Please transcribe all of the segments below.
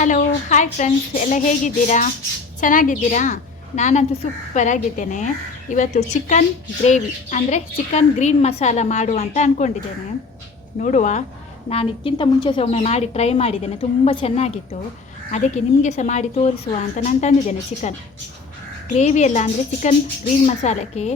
Hello hi friends, ಎಲ್ಲ ಹೇಗಿದ್ದೀರಾ? ಚೆನ್ನಾಗಿದ್ದೀರಾ? ನಾನಂತೂ ಸೂಪರಾಗಿದ್ದೇನೆ. ಇವತ್ತು ಚಿಕನ್ ಗ್ರೇವಿ ಅಂದರೆ ಚಿಕನ್ ಗ್ರೀನ್ ಮಸಾಲ ಮಾಡುವ ಅಂತ ಅಂದ್ಕೊಂಡಿದ್ದೇನೆ. ನೋಡುವ, ನಾನು ಇದಕ್ಕಿಂತ ಮುಂಚೆ ಸಹ ಒಮ್ಮೆ ಮಾಡಿ ಟ್ರೈ ಮಾಡಿದ್ದೇನೆ, ತುಂಬ ಚೆನ್ನಾಗಿತ್ತು. ಅದಕ್ಕೆ ನಿಮಗೆ ಸಹ ಮಾಡಿ ತೋರಿಸುವ ಅಂತ ನಾನು ತಂದಿದ್ದೇನೆ. ಚಿಕನ್ ಗ್ರೇವಿ ಎಲ್ಲ ಅಂದರೆ ಚಿಕನ್ ಗ್ರೀನ್ ಮಸಾಲಕ್ಕೆ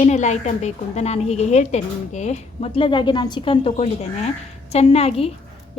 ಏನೆಲ್ಲ ಐಟಮ್ ಬೇಕು ಅಂತ ನಾನು ಹೀಗೆ ಹೇಳ್ತೇನೆ ನಿಮಗೆ. ಮೊದಲದಾಗಿ ನಾನು ಚಿಕನ್ ತೊಗೊಂಡಿದ್ದೇನೆ, ಚೆನ್ನಾಗಿ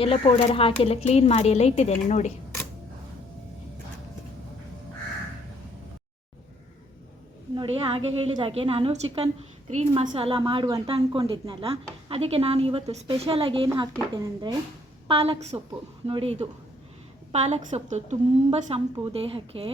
ಎಲ್ಲ ಪೌಡರ್ ಹಾಕಿ ಎಲ್ಲ ಕ್ಲೀನ್ ಮಾಡಿ ಎಲ್ಲ ಇಟ್ಟಿದ್ದೇನೆ. ನೋಡಿ, ಹಾಗೆ ಹೇಳಿದಾಗೆ ನಾನು ಚಿಕನ್ ಗ್ರೀನ್ ಮಸಾಲ ಮಾಡುವಂತ ಅಂದ್ಕೊಂಡಿದ್ನಲ್ಲ, ಅದಕ್ಕೆ ನಾನು ಇವತ್ತು ಸ್ಪೆಷಲಾಗಿ ಏನು ಹಾಕ್ತಿದ್ದೇನೆ ಅಂದರೆ ಪಾಲಕ್ ಸೊಪ್ಪು. ನೋಡಿ, ಇದು ಪಾಲಕ್ ಸೊಪ್ಪು ತುಂಬ ಸಂಪು ದೇಹಕ್ಕೆ.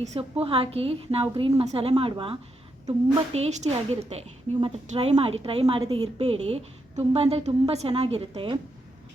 ಈ ಸೊಪ್ಪು ಹಾಕಿ ನಾವು ಗ್ರೀನ್ ಮಸಾಲೆ ಮಾಡುವ, ತುಂಬ ಟೇಸ್ಟಿಯಾಗಿರುತ್ತೆ. ನೀವು ಮತ್ತೆ ಟ್ರೈ ಮಾಡದೇ ಇರಬೇಡಿ, ತುಂಬ ಅಂದರೆ ತುಂಬ ಚೆನ್ನಾಗಿರುತ್ತೆ.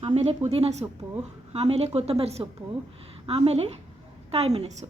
ಆಮೇಲೆ ಪುದೀನ ಸೊಪ್ಪು, ಆಮೇಲೆ ಕೊತ್ತಂಬರಿ ಸೊಪ್ಪು, ಆಮೇಲೆ ಕಾಯಿಮೆಣಸು.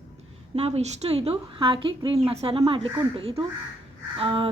ನಾವು ಇದು ಹಾಕಿ ಗ್ರೀನ್ ಮಸಾಲ ಮಾಡಲಿಕ್ಕೆ ಉಂಟು. ಇದು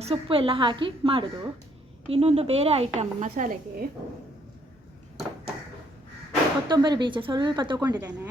ಸೊಪ್ಪು ಎಲ್ಲ ಹಾಕಿ ಮಾಡೋದು. ಇನ್ನೊಂದು ಬೇರೆ ಐಟಮ್ ಮಸಾಲೆಗೆ ಕೊತ್ತಂಬರಿ ಬೀಜ ಸ್ವಲ್ಪ ತೊಗೊಂಡಿದ್ದೇನೆ,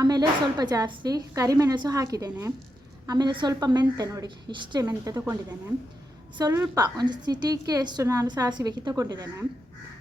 ಆಮೇಲೆ ಸ್ವಲ್ಪ ಜಾಸ್ತಿ ಕರಿಮೆಣಸು ಹಾಕಿದ್ದೇನೆ, ಆಮೇಲೆ ಸ್ವಲ್ಪ ಮೆಂತೆ. ನೋಡಿ, ಇಷ್ಟೇ ಮೆಂತೆ ತೊಗೊಂಡಿದ್ದೇನೆ. ಸ್ವಲ್ಪ ಒಂದು ಚಿಟಿಕೆಯಷ್ಟು ನಾನು ಸಾಸಿವೆ ತೊಗೊಂಡಿದ್ದೇನೆ.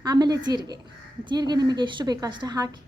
ಆಮೇಲೆ ಜೀರಿಗೆ ನಿಮಗೆ ಎಷ್ಟು ಬೇಕೋ ಅಷ್ಟು ಹಾಕಿ.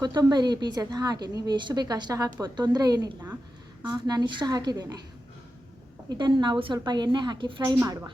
ಕೊತ್ತಂಬರಿ ಬೀಜದ ಹಾಗೆ ನೀವು ಎಷ್ಟು ಬೇಕೋ ಅಷ್ಟು ಹಾಕ್ಬೋದು, ತೊಂದರೆ ಏನಿಲ್ಲ. ನಾನು ಇಷ್ಟು ಹಾಕಿದ್ದೇನೆ. ಇದನ್ನು ನಾವು ಸ್ವಲ್ಪ ಎಣ್ಣೆ ಹಾಕಿ ಫ್ರೈ ಮಾಡುವ.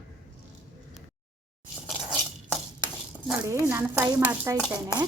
ನೋಡಿ, ನಾನು ಫ್ರೈ ಮಾಡ್ತಾ ಇದ್ದೇನೆ.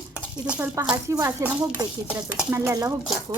ಇದು ಸ್ವಲ್ಪ ಹಸಿ ವಾಸನೆ ಹೋಗಬೇಕು, ಇದರದ್ದು ಸ್ಮೆಲ್ಲೆಲ್ಲ ಹೋಗಬೇಕು.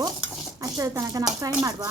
ಅಷ್ಟರ ತನಕ ನಾವು ಫ್ರೈ ಮಾಡುವ.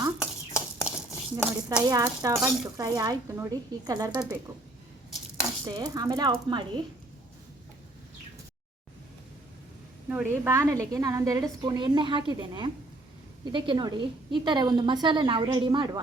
ಈಗ ನೋಡಿ, ಫ್ರೈ ಆಗ್ತಾ ಬಂತು, ಫ್ರೈ ಆಯಿತು. ನೋಡಿ, ಈ ಕಲರ್ ಬರಬೇಕು ಅಷ್ಟೇ. ಆಮೇಲೆ ಆಫ್ ಮಾಡಿ. ನೋಡಿ, ಬಾಣಲೆಗೆ ನಾನೊಂದು 2 ಸ್ಪೂನ್ ಎಣ್ಣೆ ಹಾಕಿದ್ದೇನೆ. ಇದಕ್ಕೆ ನೋಡಿ, ಈ ಥರ ಒಂದು ಮಸಾಲೆ ನಾವು ರೆಡಿ ಮಾಡುವ.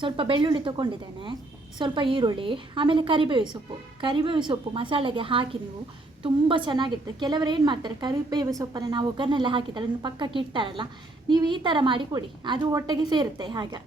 ಸ್ವಲ್ಪ ಬೆಳ್ಳುಳ್ಳಿ ತೊಗೊಂಡಿದ್ದೇನೆ, ಸ್ವಲ್ಪ ಈರುಳ್ಳಿ, ಆಮೇಲೆ ಕರಿಬೇವು ಸೊಪ್ಪು ಮಸಾಲೆಗೆ ಹಾಕಿ ನೀವು ತುಂಬ ಚೆನ್ನಾಗಿರುತ್ತೆ. ಕೆಲವರು ಏನು ಮಾಡ್ತಾರೆ, ಕರಿಬೇವು ಸೊಪ್ಪನ್ನು ನಾವು ಒಗ್ಗರಣೆಲ್ಲ ಹಾಕಿದ್ದಾರೆ ಅದನ್ನು ಪಕ್ಕಕ್ಕೆ ಇಡ್ತಾರಲ್ಲ, ನೀವು ಈ ಥರ ಮಾಡಿ ಕೊಡಿ, ಅದು ಒಟ್ಟಿಗೆ ಸೇರುತ್ತೆ. ಹಾಗೆ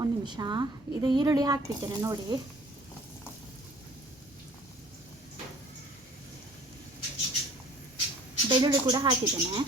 ಒಂದು ನಿಮಿಷ, ಇದು ಈರುಳ್ಳಿ ಹಾಕ್ತಿದ್ದೇನೆ. ನೋಡಿ, ಬೆಳ್ಳುಳ್ಳಿ ಕೂಡ ಹಾಕಿದ್ದೇನೆ.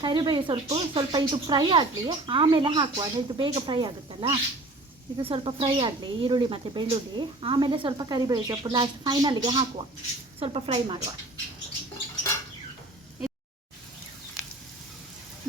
ಕರಿಬೇವು ಸ್ವಲ್ಪ ಇದು ಫ್ರೈ ಆಗಲಿ, ಆಮೇಲೆ ಹಾಕುವ. ಇದು ಬೇಗ ಫ್ರೈ ಆಗುತ್ತಲ್ಲ. ಇದು ಸ್ವಲ್ಪ ಫ್ರೈ ಆಗಲಿ, ಈರುಳ್ಳಿ ಮತ್ತು ಬೆಳ್ಳುಳ್ಳಿ, ಆಮೇಲೆ ಸ್ವಲ್ಪ ಕರಿಬೇವು ಸೊಪ್ಪು ಲಾಸ್ಟ್ ಫೈನಲ್ಗೆ ಹಾಕುವ. ಸ್ವಲ್ಪ ಫ್ರೈ ಮಾಡುವ.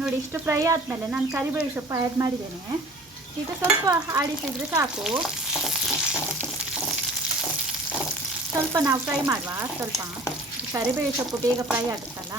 ನೋಡಿ, ಇಷ್ಟು ಫ್ರೈ ಆದಮೇಲೆ ನಾನು ಕರಿಬೇವು ಸೊಪ್ಪು ಆ್ಯಡ್ ಮಾಡಿದ್ದೇನೆ. ಈಗ ಸ್ವಲ್ಪ ಆಡಿಸಿದರೆ ಸಾಕು. ಸ್ವಲ್ಪ ನಾವು ಫ್ರೈ ಮಾಡುವ. ಸ್ವಲ್ಪ ಕರಿಬೇವು ಸೊಪ್ಪು ಬೇಗ ಫ್ರೈ ಆಗುತ್ತಲ್ಲ,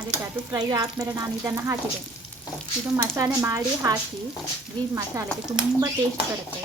ಅದಕ್ಕೆ ಅದು ಫ್ರೈ ಆದಮೇಲೆ ನಾನು ಇದನ್ನು ಹಾಕಿದ್ದೇನೆ. ಇದು ಮಸಾಲೆ ಮಾಡಿ ಹಾಕಿ, ಗ್ರೀನ್ ಮಸಾಲೆಗೆ ತುಂಬ ಟೇಸ್ಟ್ ಬರುತ್ತೆ.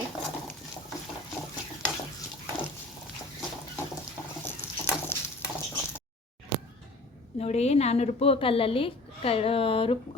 ನೋಡಿ, ನಾನು ರುಬ್ಬುವ ಕಲ್ಲಲ್ಲಿ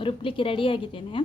ರುಬ್ಬಲಿಕ್ಕೆ ರೆಡಿಯಾಗಿದ್ದೇನೆ.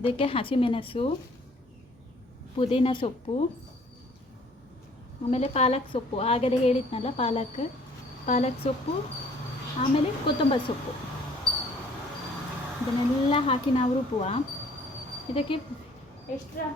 ಇದಕ್ಕೆ ಹಸಿಮೆಣಸು, ಪುದೀನ ಸೊಪ್ಪು, ಆಮೇಲೆ ಪಾಲಕ್ ಸೊಪ್ಪು, ಆಗಲೇ ಹೇಳಿದ್ನಲ್ಲ, ಪಾಲಕ್ ಸೊಪ್ಪು, ಆಮೇಲೆ ಕೊತ್ತಂಬರಿ ಸೊಪ್ಪು, ಇದನ್ನೆಲ್ಲ ಹಾಕಿ ನಾವು ರುಬ್ಬುವ. ಇದಕ್ಕೆ ಎಕ್ಸ್ಟ್ರಾ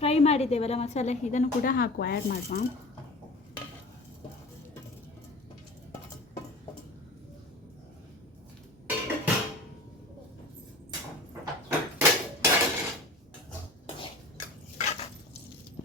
ಫ್ರೈ ಮಾಡಿದ್ದೇವಲ್ಲ ಮಸಾಲೆ, ಇದನ್ನು ಕೂಡ ಹಾಕುವ, ಆ್ಯಡ್ ಮಾಡುವ.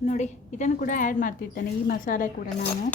ನೋಡಿ, ಇದನ್ನು ಕೂಡ ಆ್ಯಡ್ ಮಾಡ್ತಿದ್ದೇನೆ, ಈ ಮಸಾಲೆ ಕೂಡ ನಾನು.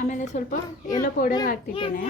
ಆಮೇಲೆ ಸ್ವಲ್ಪ ಎಲ್ಲೋ ಪೌಡರ್ ಹಾಕ್ತಿದ್ದೇನೆ.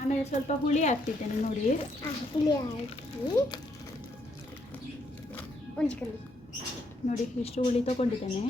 ಆಮೇಲೆ ಸ್ವಲ್ಪ ಹುಳಿ ಹಾಕ್ತಿದ್ದೇನೆ. ನೋಡಿ, ನೋಡಿ ಇಷ್ಟು ಹುಳಿ ತೊಗೊಂಡಿದ್ದೇನೆ.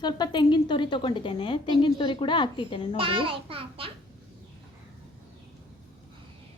ಸ್ವಲ್ಪ ತೆಂಗಿನ ತುರಿ ತೊಗೊಂಡಿದ್ದೇನೆ, ತೆಂಗಿನ ತುರಿ ಕೂಡ ಹಾಕ್ತಿದ್ದೇನೆ. ನೋಡಿ,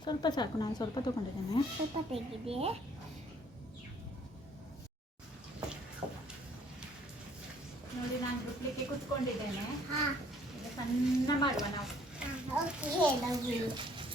ಸ್ವಲ್ಪ ಸಾಕು, ನಾನು ಸ್ವಲ್ಪ ತೊಗೊಂಡಿದ್ದೇನೆ. ಸ್ವಲ್ಪ ತೆಗಿದೆ. ನೋಡಿ, ನಾನು ರುಬ್ಲಿಕ್ಕೆ ಕುತ್ಕೊಂಡಿದ್ದೇನೆ. ಈಗ ಸಣ್ಣ ಮಾಡುವ ನಾವು.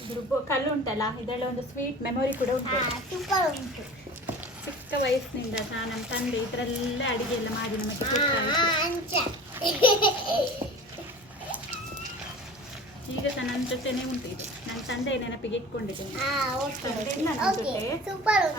ಇದ್ರ ಕಲ್ಲು ಉಂಟಲ್ಲ, ಇದರಲ್ಲಿ ಒಂದು ಸ್ವೀಟ್ ಮೆಮೊರಿ ಕೂಡ ಉಂಟು. ಸೂಪರ್ ಉಂಟು. ಚಿಕ್ಕ ವಯಸ್ಸಿನಿಂದ ನಮ್ಮ ತಂದೆ ಇದರಲ್ಲೇ ಅಡಿಗೆ ಎಲ್ಲ ಮಾಡಿ ನಮಗೆ ಕೊಡ್ತಾ ಈಗ ಸಹ ನನ್ನ ಜೊತೆನೇ ಉಂಟು ಇದು. ನನ್ನ ತಂದೆ ನೆನಪಿಗೆ ಇಟ್ಕೊಂಡಿದ್ದೇನೆ,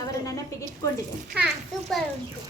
ಅವರ ನೆನಪಿಗೆ ಇಟ್ಕೊಂಡಿದ್ದೇನೆ. ಸೂಪರ್ ಉಂಟು.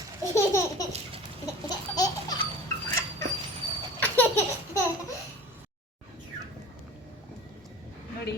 ನೋಡಿ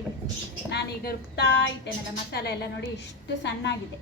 ನಾನೀಗ ರುಬ್ತಾ ಇದ್ದೇನಲ್ಲ, ಮಸಾಲೆ ಎಲ್ಲ ನೋಡಿ ಇಷ್ಟು ಸಣ್ಣಾಗಿದೆ.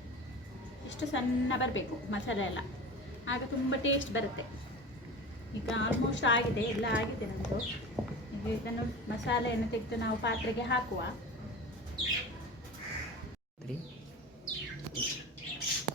ಇಷ್ಟು ಸಣ್ಣ ಬರಬೇಕು ಮಸಾಲೆ ಎಲ್ಲ, ಆಗ ತುಂಬ ಟೇಸ್ಟ್ ಬರುತ್ತೆ. ಈಗ ಆಲ್ಮೋಸ್ಟ್ ಆಗಿದೆ, ಎಲ್ಲ ಆಗಿದೆ ನಮ್ಮದು. ಈಗ ಇದನ್ನು ಮಸಾಲೆಯನ್ನು ತೆಗೆದು ನಾವು ಪಾತ್ರೆಗೆ ಹಾಕುವ.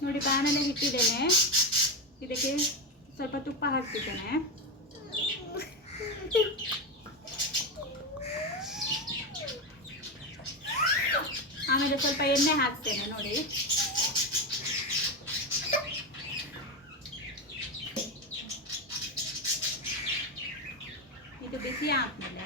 ನೋಡಿ ಬಾಣಲೆ ಇಟ್ಟಿದ್ದೇನೆ, ಇದಕ್ಕೆ ಸ್ವಲ್ಪ ತುಪ್ಪ ಹಾಕ್ತಿದ್ದೇನೆ. ಆಮೇಲೆ ಸ್ವಲ್ಪ ಎಣ್ಣೆ ಹಾಕ್ತೇನೆ. ನೋಡಿ ಇದು ಬಿಸಿ ಆದ್ಮೇಲೆ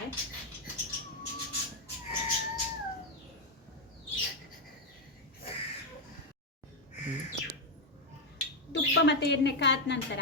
ತುಪ್ಪ ಮತ್ತೆ ಎಣ್ಣೆ ಕಾದ ನಂತರ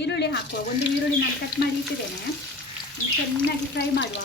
ಈರುಳ್ಳಿ ಹಾಕುವ. ಒಂದು ಈರುಳ್ಳಿ ನಾನು ಕಟ್ ಮಾಡಿ ಇಟ್ಟಿದ್ದೇನೆ, ಚೆನ್ನಾಗಿ ಫ್ರೈ ಮಾಡುವ.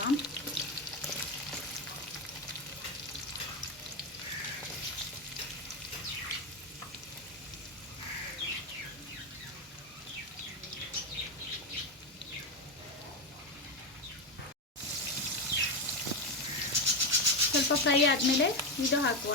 ಸ್ವಲ್ಪ ಫ್ರೈ ಆದಮೇಲೆ ಇದು ಹಾಕುವ,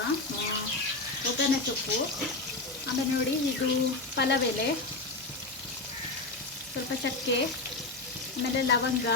ಒಗ್ಗರಣೆ ಸೊಪ್ಪು. ಆಮೇಲೆ ನೋಡಿ ಇದು ಪಲಾವ್ ಎಲೆ, ಸ್ವಲ್ಪ ಚಕ್ಕೆ, ಆಮೇಲೆ ಲವಂಗ,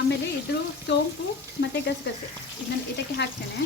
ಆಮೇಲೆ ಇದು ಸೋಂಪು ಮತ್ತು ಗಸಗಸೆ ಇದನ್ನು ಇದಕ್ಕೆ ಹಾಕ್ತೇನೆ.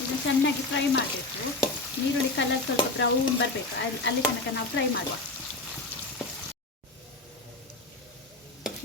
ಇದನ್ನು ಚೆನ್ನಾಗಿ ಫ್ರೈ ಮಾಡಬೇಕು. ಈರುಳ್ಳಿ ಕಲರ್ ಸ್ವಲ್ಪ ಬ್ರೌನ್ ಬರಬೇಕು, ಅಲ್ಲಿ ತನಕ ನಾವು ಫ್ರೈ ಮಾಡುವ.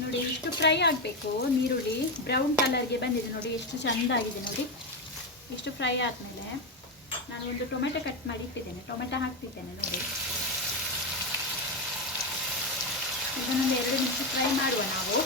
ನೋಡಿ ಇಷ್ಟು ಫ್ರೈ ಆಗಬೇಕು, ನೀರುಳ್ಳಿ ಬ್ರೌನ್ ಕಲರ್ಗೆ ಬಂದಿದೆ. ನೋಡಿ ಎಷ್ಟು ಚೆಂದ ಆಗಿದೆ. ನೋಡಿ ಇಷ್ಟು ಫ್ರೈ ಆದಮೇಲೆ ನಾನು ಒಂದು ಟೊಮೆಟೊ ಕಟ್ ಮಾಡಿ ಇಟ್ಟಿದ್ದೇನೆ, ಟೊಮೆಟೊ ಹಾಕ್ತಿದ್ದೇನೆ. ನೋಡಿ ಇದನ್ನೊಂದು 2 ನಿಮಿಷ ಫ್ರೈ ಮಾಡುವ ನಾವು.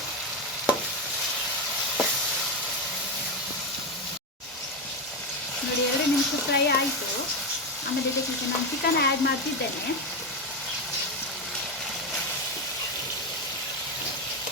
ನೋಡಿ 2 ನಿಮಿಷ ಫ್ರೈ ಆಯಿತು. ಆಮೇಲೆ ಇದಕ್ಕೆ ನಾನು ಚಿಕನ್ ಆ್ಯಡ್ ಮಾಡ್ತಿದ್ದೇನೆ.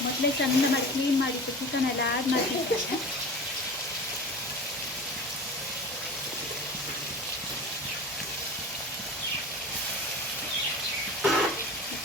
ಮೊದಲೇ ಚೆಂದ ಮಾಡಿ ಕ್ಲೀನ್ ಮಾಡಿಟ್ಟು ಚಿಕನ್ ಎಲ್ಲ ಆ್ಯಡ್ ಮಾಡ್ತಿದ್ದೇನೆ.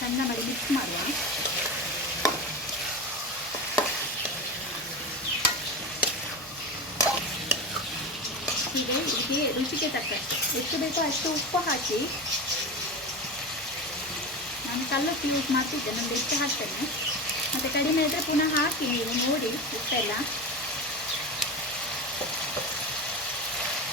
ಚೆಂದ ಮಾಡಿ ಮಿಕ್ಸ್ ಮಾಡುವ. ಇದಕ್ಕೆ ರುಚಿಗೆ ತಕ್ಕಷ್ಟು ಎಷ್ಟು ಬೇಕೋ ಅಷ್ಟು ಉಪ್ಪು ಹಾಕಿ. ನಾನು ಕಲ್ಲಕ್ಕೆ ಯೂಸ್ ಮಾಡ್ತಿದ್ದೆ, ನಾನು ಎಷ್ಟು ಹಾಕ್ತೇನೆ. ಮತ್ತು ಕಡಿಮೆ ಇದ್ದರೆ ಪುನಃ ಹಾಕಿ, ನೀವು ನೋಡಿ ಉಪ್ಪೆಲ್ಲ.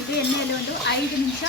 ಇದು ಎಣ್ಣೆಯಲ್ಲಿ ಒಂದು 5 ನಿಮಿಷ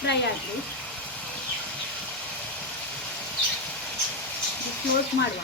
ಫ್ರೈ ಆಗಲಿ. ಕ್ಲೋಸ್ ಮಾಡುವ.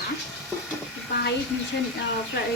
ಸ್ವಲ್ಪ 5 ನಿಮಿಷ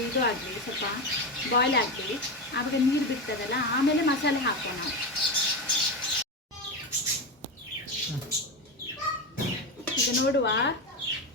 ಇದು ಆಗಲಿ, ಸ್ವಲ್ಪ ಬಾಯ್ಲ್ ಆಗಲಿ. ಆವಾಗ ನೀರು ಬಿಡ್ತದಲ್ಲ, ಆಮೇಲೆ ಮಸಾಲೆ ಹಾಕೋಣ. ಈಗ ನೋಡುವ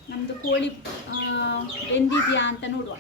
ನಮ್ಮದು ಕೋಳಿ ಬೆಂದಿದೆಯಾ ಅಂತ ನೋಡುವ.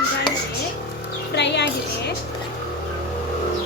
ಇದಾಗಿದೆ, ಫ್ರೈ ಆಗಿದೆ.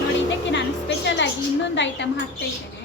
ನೋಡಿ ಇದಕ್ಕೆ ನಾನು ಸ್ಪೆಷಲ್ ಆಗಿ ಇನ್ನೊಂದು ಐಟಮ್ ಹಾಕ್ತಾ ಇದ್ದೇನೆ,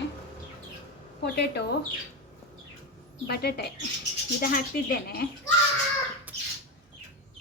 ಪೊಟೆಟೊ ಬಟಾಟೆ ಇದು ಹಾಕ್ತಿದ್ದೇನೆ.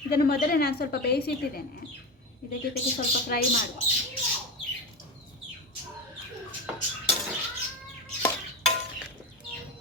ಇದನ್ನು ಮೊದಲೇ ನಾನು ಸ್ವಲ್ಪ ಬೇಯಿಸಿಟ್ಟಿದ್ದೇನೆ. ಇದಕ್ಕೆ ಸ್ವಲ್ಪ ಫ್ರೈ ಮಾಡುವ.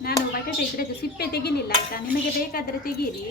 ನಾನು ಬಟಾಟೆ ಇದ್ರದ್ದು ಸಿಪ್ಪೆ ತೆಗಿಲಿಲ್ಲ ಆಯಿತಾ. ನಿಮಗೆ ಬೇಕಾದರೆ ತೆಗೀರಿ,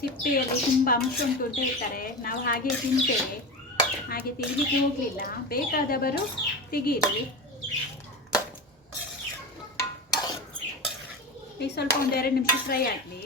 ಸಿಪ್ಪೆಯಲ್ಲಿ ತುಂಬ ಅಂಶ ಉಂಟು ಅಂತ ಹೇಳ್ತಾರೆ. ನಾವು ಹಾಗೆ ತಿಂತೇವೆ, ಹಾಗೆ ತೆಗಿಲಿಕ್ಕೆ ಹೋಗಲಿಲ್ಲ. ಬೇಕಾದವರು ತೆಗೀರಿ. ಈಗ ಸ್ವಲ್ಪ ಒಂದು 2 ನಿಮಿಷ ಫ್ರೈ ಆಗಲಿ.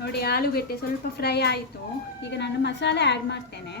ನೋಡಿ ಆಲೂಗೆಡ್ಡೆ ಸ್ವಲ್ಪ ಫ್ರೈ ಆಯಿತು. ಈಗ ನಾನು ಮಸಾಲೆ ಆ್ಯಡ್ ಮಾಡ್ತೇನೆ.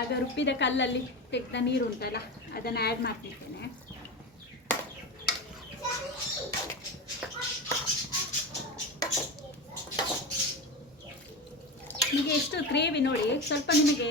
ಆಗ ರುಬ್ಬಿದ ಕಲ್ಲಲ್ಲಿ ತೆಗೆದ ನೀರು ಉಂಟಲ್ಲ ಅದನ್ನು ಆ್ಯಡ್ ಮಾಡ್ತಿದ್ದೇನೆ. ನಿಮಗೆ ಎಷ್ಟು ಗ್ರೇವಿ ನೋಡಿ, ಸ್ವಲ್ಪ ನಿಮಗೆ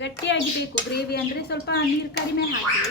ಗಟ್ಟಿಯಾಗಿ ಬೇಕು ಗ್ರೇವಿ ಅಂದರೆ ಸ್ವಲ್ಪ ನೀರು ಕಡಿಮೆ ಹಾಕಿ,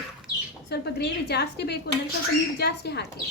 ಸ್ವಲ್ಪ ಗ್ರೇವಿ ಜಾಸ್ತಿ ಬೇಕು ಅಂದರೆ ಸ್ವಲ್ಪ ನೀರು ಜಾಸ್ತಿ ಹಾಕಿ.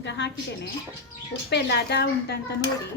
ಈಗ ಹಾಕಿದ್ದೇನೆ, ಉಪ್ಪೆಲ್ಲ ಅದ ಉಂಟಂತ ನೋಡಿ.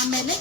ಆಮೇಲೆ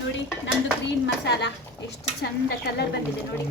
ನೋಡಿ ನಮ್ಮದು ಗ್ರೀನ್ ಮಸಾಲ ಎಷ್ಟು ಚಂದ ಕಲರ್ ಬಂದಿದೆ ನೋಡಿ.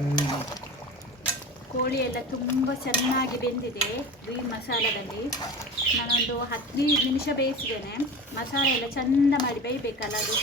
ಕೋಳಿ ಎಲ್ಲ ತುಂಬ ಚೆನ್ನಾಗಿ ಬೆಂದಿದೆ ಗ್ರೀನ್ ಮಸಾಲದಲ್ಲಿ. ನಾನೊಂದು 15 ನಿಮಿಷ ಬೇಯಿಸಿದ್ದೇನೆ. ಮಸಾಲ ಎಲ್ಲ ಚಂದ ಮಾಡಿ ಬೇಯಬೇಕಲ್ಲ ಅದು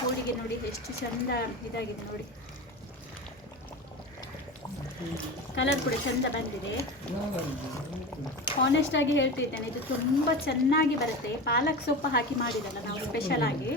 ಕೋಳಿಗೆ. ನೋಡಿ ಎಷ್ಟು ಚಂದ ಇದಾಗಿದೆ ನೋಡಿ, ಕಲರ್ ಕೂಡ ಚಂದ ಬಂದಿದೆ. ಆನೆಸ್ಟ್ ಆಗಿ ಹೇಳ್ತಿದ್ದೇನೆ, ಇದು ತುಂಬ ಚೆನ್ನಾಗಿ ಬರುತ್ತೆ. ಪಾಲಕ್ ಸೊಪ್ಪು ಹಾಕಿ ಮಾಡಿದಲ್ಲ ನಾವು ಸ್ಪೆಷಲ್ ಆಗಿ.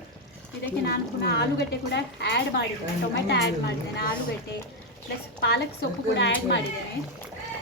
ಇದಕ್ಕೆ ನಾನು ಪುನಃ ಆಲೂಗಡ್ಡೆ ಕೂಡ ಆ್ಯಡ್ ಮಾಡಿದ್ದೇನೆ, ಟೊಮೆಟೊ ಆ್ಯಡ್ ಮಾಡಿದ್ದೇನೆ, ಆಲೂಗಡ್ಡೆ ಪ್ಲಸ್ ಪಾಲಕ್ ಸೊಪ್ಪು ಕೂಡ ಆ್ಯಡ್ ಮಾಡಿದ್ದೇನೆ.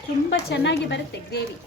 ತುಂಬ ಚೆನ್ನಾಗಿ ಬರುತ್ತೆ ಗ್ರೇವಿ.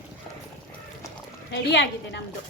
ರೆಡಿಯಾಗಿದೆ ನಮ್ಮದು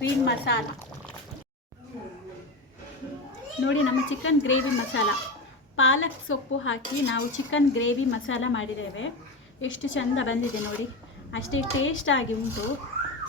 ಗ್ರೀನ್ ಮಸಾಲ. ನೋಡಿ ನಮ್ಮ ಚಿಕನ್ ಗ್ರೇವಿ ಮಸಾಲ, ಪಾಲಕ್ ಸೊಪ್ಪು ಹಾಕಿ ನಾವು ಚಿಕನ್ ಗ್ರೇವಿ ಮಸಾಲ ಮಾಡಿದ್ದೇವೆ. ಎಷ್ಟು ಚೆಂದ ಬಂದಿದೆ ನೋಡಿ, ಅಷ್ಟೇ ಟೇಸ್ಟ್ ಆಗಿ ಉಂಟು.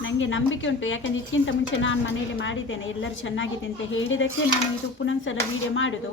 ನನಗೆ ನಂಬಿಕೆ ಉಂಟು, ಯಾಕಂದರೆ ಇದಕ್ಕಿಂತ ಮುಂಚೆ ನಾನು ಮನೆಯಲ್ಲಿ ಮಾಡಿದ್ದೇನೆ, ಎಲ್ಲರೂ ಚೆನ್ನಾಗಿದೆ ಅಂತ ಹೇಳಿದ್ದಕ್ಕೆ ನಾನು ಇದು ಪುನಃ ವೀಡಿಯೋ ಮಾಡೋದು.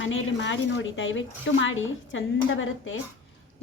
ಮನೆಯಲ್ಲಿ ಮಾಡಿ ನೋಡಿ, ದಯವಿಟ್ಟು ಮಾಡಿ, ಚೆಂದ ಬರುತ್ತೆ.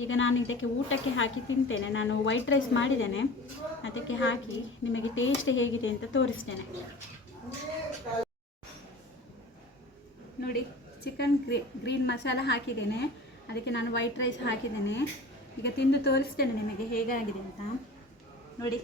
ಈಗ ನಾನು ಇದಕ್ಕೆ ಊಟಕ್ಕೆ ಹಾಕಿ ತಿಂತೇನೆ. ನಾನು ವೈಟ್ ರೈಸ್ ಮಾಡಿದ್ದೇನೆ, ಅದಕ್ಕೆ ಹಾಕಿ ನಿಮಗೆ ಟೇಸ್ಟ್ ಹೇಗಿದೆ ಅಂತ ತೋರಿಸ್ತೇನೆ. ನೋಡಿ ಚಿಕನ್ ಗ್ರೀನ್ ಮಸಾಲ ಹಾಕಿದ್ದೇನೆ, ಅದಕ್ಕೆ ನಾನು ವೈಟ್ ರೈಸ್ ಹಾಕಿದ್ದೇನೆ. ಈಗ ತಿಂದು ತೋರಿಸ್ತೇನೆ ನಿಮಗೆ ಹೇಗಾಗಿದೆ ಅಂತ ನೋಡಿ.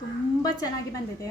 ತುಂಬ ಚೆನ್ನಾಗಿ ಬಂದಿದೆ.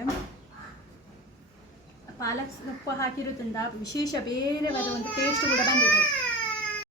ಪಾಲಕ್ ಸೊಪ್ಪು ಹಾಕಿರೋದ್ರಿಂದ ವಿಶೇಷ ಬೇರೆವಾದ ಒಂದು ಟೇಸ್ಟ್ ಕೂಡ ಬಂದಿದೆ.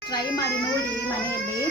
ಟ್ರೈ ಮಾಡಿ ನೋಡಿ ಮನೆಯಲ್ಲಿ.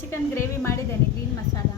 ಚಿಕನ್ ಗ್ರೇವಿ ಮಾಡಿದ್ದೇನೆ ಗ್ರೀನ್ ಮಸಾಲ.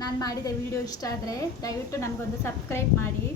ನಾನು ಮಾಡಿದ ವಿಡಿಯೋ ಇಷ್ಟ ಆದರೆ ದಯವಿಟ್ಟು ನನಗೊಂದು ಸಬ್ಸ್ಕ್ರೈಬ್ ಮಾಡಿ,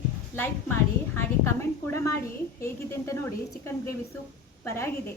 ಲೈಕ್ ಮಾಡಿ, ಹಾಗೆ ಕಮೆಂಟ್ ಕೂಡ ಮಾಡಿ ಹೇಗಿದೆ ಅಂತ ನೋಡಿ. ಚಿಕನ್ ಗ್ರೇವಿ ಸೂಪರ್ ಆಗಿದೆ.